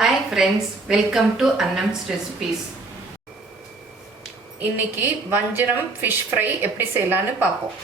Hi friends, welcome to Annams recipes. இன்னைக்கு வஞ்சரம் fish fry எப்படி செய்யலான்னு பார்ப்போம்.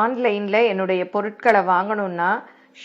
ஆன்லைனில் என்னுடைய பொருட்களை வாங்கணுன்னா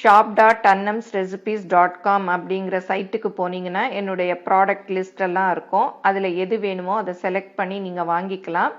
shop.annamsrecipes.com அப்படிங்கிற சைட்டுக்கு போனீங்கன்னா என்னுடைய ப்ராடக்ட் லிஸ்டெல்லாம் இருக்கும். அதில் எது வேணுமோ அதை செலக்ட் பண்ணி நீங்கள் வாங்கிக்கலாம்.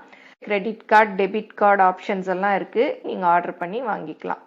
Credit card, debit card options எல்லாம் இருக்குது. நீங்கள் ஆர்டர் பண்ணி வாங்கிக்கலாம்.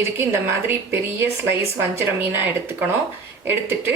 இதுக்கு இந்த மாதிரி பெரிய ஸ்லைஸ் வஞ்சர மீனாக எடுத்துக்கணும். எடுத்துட்டு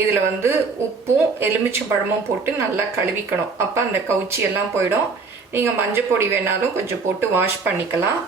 இதில் உப்பும் எலுமிச்சம்பழமும் போட்டு நல்லா கழுவிக்கணும். அப்போ அந்த கவுச்சி எல்லாம் போயிடும். நீங்கள் மஞ்சள் பொடி வேணாலும் கொஞ்சம் போட்டு வாஷ் பண்ணிக்கலாம்.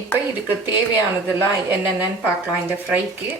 இப்போ இதுக்கு தேவையானதெல்லாம் என்னென்னு பார்க்கலாம். இந்த ஃப்ரைக்கு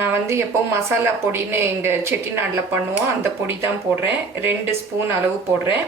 நான் எப்போவும் மசாலா பொடின்னு எங்கள் செட்டிநாட்டில் பண்ணுவோம், அந்த பொடி தான் போடுறேன். 2 ஸ்பூன் அளவு போடுறேன்.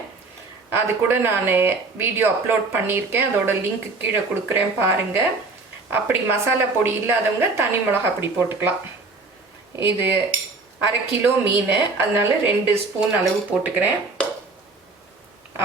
அது கூட நான் வீடியோ அப்லோட் பண்ணியிருக்கேன், அதோட லிங்க் கீழே கொடுக்குறேன் பாருங்கள். அப்படி மசாலா பொடி இல்லாதவங்க தனி மிளகாய் பொடி போட்டுக்கலாம். இது 1/2 கிலோ மீன், அதனால 2 ஸ்பூன் அளவு போட்டுக்கிறேன்.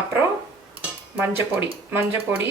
அப்புறம் மஞ்சள் பொடி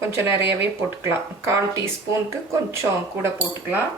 கொஞ்சம் நிறையவே போட்டுக்கலாம். 1/4 டீஸ்பூனுக்கு கொஞ்சம் கூட போட்டுக்கலாம்.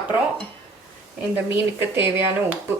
அப்புறம் இந்த மீனுக்கு தேவையான உப்பு,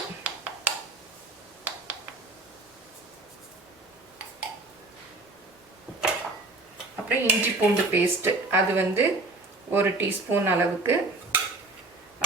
அப்புறம் இஞ்சி பூண்டு பேஸ்ட்டு அது 1 டீஸ்பூன் அளவுக்கு.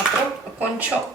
அப்புறம் கொஞ்சம்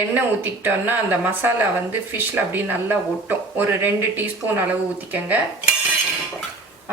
எண்ணெய் ஊற்றிக்கிட்டோன்னா அந்த மசாலா ஃபிஷ்ஷில் அப்படி நல்லா ஒட்டும். ஒரு 2 டீஸ்பூன் அளவு ஊற்றிக்கங்க.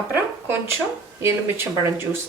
அப்புறம் கொஞ்சம் எலுமிச்சம்பழம் ஜூஸ்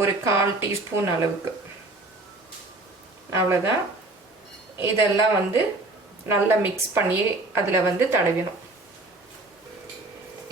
ஒரு 1/4 டீஸ்பூன் அளவுக்கு. அவ்வளோதான். இதெல்லாம் நல்லா மிக்ஸ் பண்ணி அதில் தடவிடும்.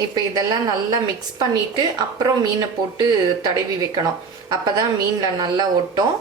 இப்போ இதெல்லாம் நல்லா மிக்ஸ் பண்ணிவிட்டு அப்புறம் மீனை போட்டு தடவி வைக்கணும். அப்போ தான் மீனில் நல்லா ஒட்டும்.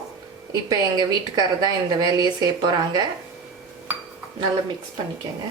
இப்போ எங்கள் வீட்டுக்காரர் தான் இந்த வேலையை செய்ய போகிறாங்க. நல்லா மிக்ஸ் பண்ணிக்கங்க.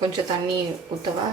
கொஞ்சம் தண்ணி ஊற்றவா?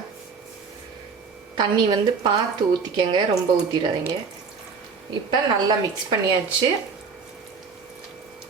தண்ணி பார்த்து ஊற்றிக்கங்க, ரொம்ப ஊற்றிடாதீங்க. இப்போ நல்லா மிக்ஸ் பண்ணியாச்சு.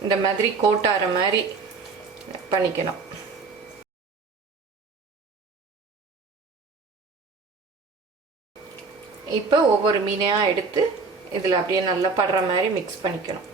இந்த மாதிரி கோட்டார மாதிரி பண்ணிக்கணும். இப்போ ஒவ்வொரு மீனையாக எடுத்து இதில் அப்படியே நல்லா படுற மாதிரி மிக்ஸ் பண்ணிக்கணும்.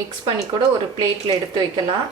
மிக்ஸ் பண்ணி கூட ஒரு பிளேட்டில் எடுத்து வைக்கலாம்.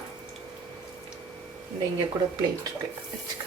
இந்த இங்கே கூட பிளேட் இருக்கு, வச்சுக்க.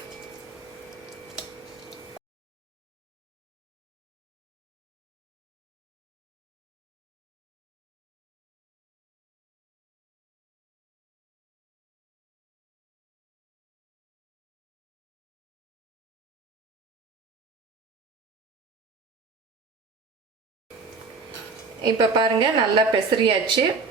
இப்போ பாருங்கள், நல்லா பெசரியாச்சு.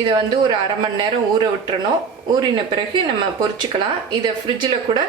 இதை ஒரு 1/2 மணி நேரம் ஊற விட்டுறணும். ஊறின பிறகு நம்ம பொரிச்சுக்கலாம். இதை ஃப்ரிட்ஜில் கூட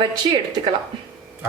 வச்சு எடுத்துக்கலாம்.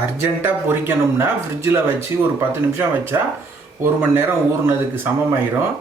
அர்ஜென்ட்டாக பொரிக்கணும்னா ஃப்ரிட்ஜில் வச்சு ஒரு 10 நிமிஷம் வச்சா 1 மணி நேரம் ஊறினதுக்கு சமமாயிரும்.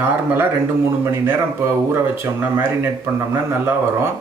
நார்மலாக 2-3 மணி நேரம் இப்போ ஊற வச்சோம்னா, மேரினேட் பண்ணோம்னா நல்லா வரும்.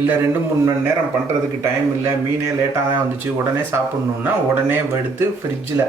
இல்லை 2-3 மணி நேரம் பண்ணுறதுக்கு டைம் இல்லை, மீனே லேட்டாக தான் வந்துச்சு, உடனே சாப்பிட்ணுன்னா உடனே எடுத்து ஃப்ரிட்ஜில்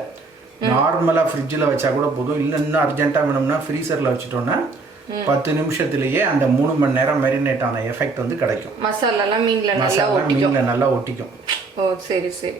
நார்மலாக ஃப்ரிட்ஜில் வச்சா கூட போதும். இல்லை இன்னும் அர்ஜென்ட்டாக வேணும்னா ஃப்ரீசரில் வச்சுட்டோன்னா 10 நிமிஷத்துலேயே அந்த 3 மணி நேரம் மேரினேட் ஆன எஃபெக்ட் கிடைக்கும். மசாலாலாம் மீனில் நல்லா ஒட்டிக்கும். ஓ சரி சரி.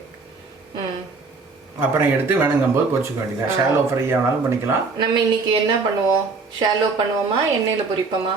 அப்புறம் எடுத்து வேணுங்கும்போது பொரிச்சுக்க வேண்டியது. ஷாலோ ஃப்ரை ஆனாலும் பண்ணிக்கலாம். நம்ம இன்னைக்கு என்ன பண்ணுவோம்? ஷாலோ பண்ணுவோமா, எண்ணெயில் பொரிப்போமா?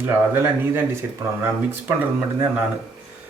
இல்லை, அதெல்லாம் நீ தான் டிசைட் பண்ணணும். நான் மிக்ஸ் பண்ணுறது மட்டும்தான். நான்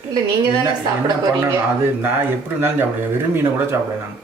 இல்லை, நீங்கள் தானே சாப்பிட போறீங்க. அது நான் எப்படி இருந்தாலும் சாப்பிடுவேன். வெறும் மீனை கூட சாப்பிடுவேன் நான்.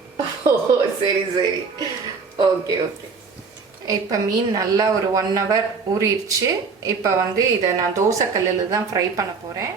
ஓ சரி சரி, ஓகே ஓகே. இப்போ மீன் நல்லா ஒரு 1 hour ஊறிடுச்சு. இப்போ இதை நான் தோசைக்கல்லில் தான் ஃப்ரை பண்ண போகிறேன்.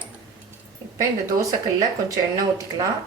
இப்போ இந்த தோசைக்கல்லில் கொஞ்சம் எண்ணெய் ஊற்றிக்கலாம்.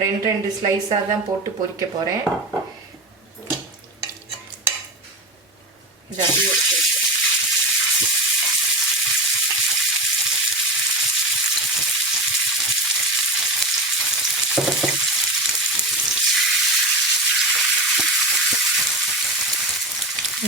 2 ஸ்லைஸாக தான் போட்டு பொரிக்க போகிறேன். இது அப்படியே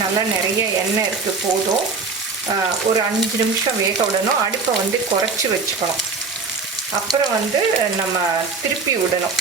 நல்லா நிறைய எண்ணெய் இருக்குது, போதும். ஒரு 5 நிமிஷம் வேக விடணும். அடுப்பை குறைச்சி வச்சுக்கணும். அப்புறம் நம்ம திருப்பி விடணும்.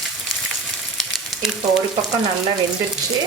இப்போ ஒரு பக்கம் நல்லா வெந்துருச்சு.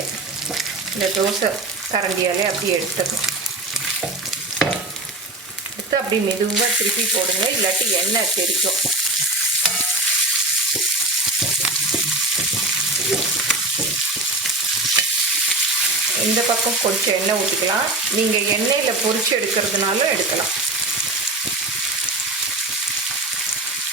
இந்த தோசை கரண்டியாலே அப்படியே எடுத்துக்கணும். எடுத்து அப்படி மெதுவாக திருப்பி போடுங்க, இல்லாட்டி எண்ணெய் தெரிக்கும். இந்த பக்கம் கொஞ்சம் எண்ணெய் ஊற்றிக்கலாம். நீங்கள் எண்ணெயில் பொரிச்சு எடுக்கிறதுனாலும் எடுக்கலாம்.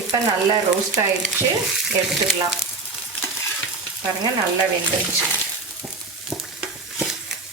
இப்போ நல்லா ரோஸ்ட் ஆயிடுச்சு, எடுத்துக்கலாம். பாருங்கள், நல்லா வெந்துடுச்சு.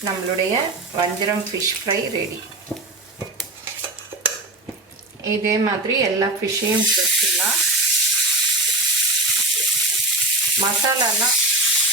நம்மளுடைய வஞ்சரம் ஃபிஷ் ஃப்ரை ரெடி. இதே மாதிரி எல்லா ஃபிஷ்ஷையும் பொரிச்சிடலாம். மசாலாலாம்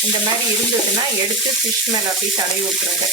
இந்த மாதிரி இருந்ததுன்னா எடுத்து ஃபிஷ் மேலே அப்படியே தடவி விட்டுருங்க.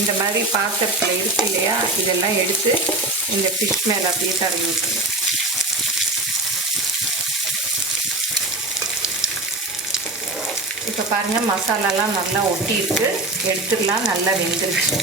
இந்த மாதிரி பாத்திரத்தில் இருக்கு இல்லையா, இதெல்லாம் எடுத்து இந்த ஃபிஷ் மேலே அப்படியே தடவி விட்டுருங்க. இப்போ பாருங்கள், மசாலாலாம் நல்லா ஒட்டியிருக்கு. எடுத்துடலாம். நல்லா வெந்துருச்சு.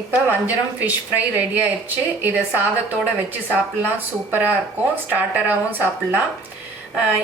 இப்போ வஞ்சரம் ஃபிஷ் ஃப்ரை ரெடி ஆயிடுச்சு. இதை சாதத்தோடு வச்சு சாப்பிட்லாம். சூப்பராக இருக்கும். ஸ்டார்டராகவும் சாப்பிட்லாம்.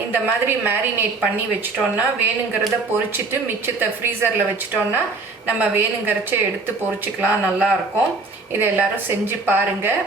இந்த மாதிரி மேரினேட் பண்ணி வச்சிட்டோன்னா வேணுங்கிறத பொரிச்சிட்டு மிச்சத்தை ஃப்ரீசரில் வச்சிட்டோன்னா நம்ம வேணுங்கிறச்ச எடுத்து பொரிச்சிக்கலாம். நல்லாயிருக்கும். இதை எல்லோரும் செஞ்சு பாருங்கள்.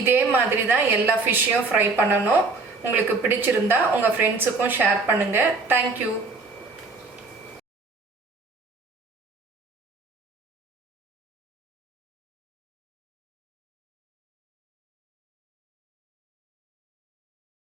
இதே மாதிரி தான் எல்லா ஃபிஷ்ஷையும் ஃப்ரை பண்ணணும். உங்களுக்கு பிடிச்சிருந்தா உங்கள் ஃப்ரெண்ட்ஸுக்கும் ஷேர் பண்ணுங்கள். தேங்க்யூ.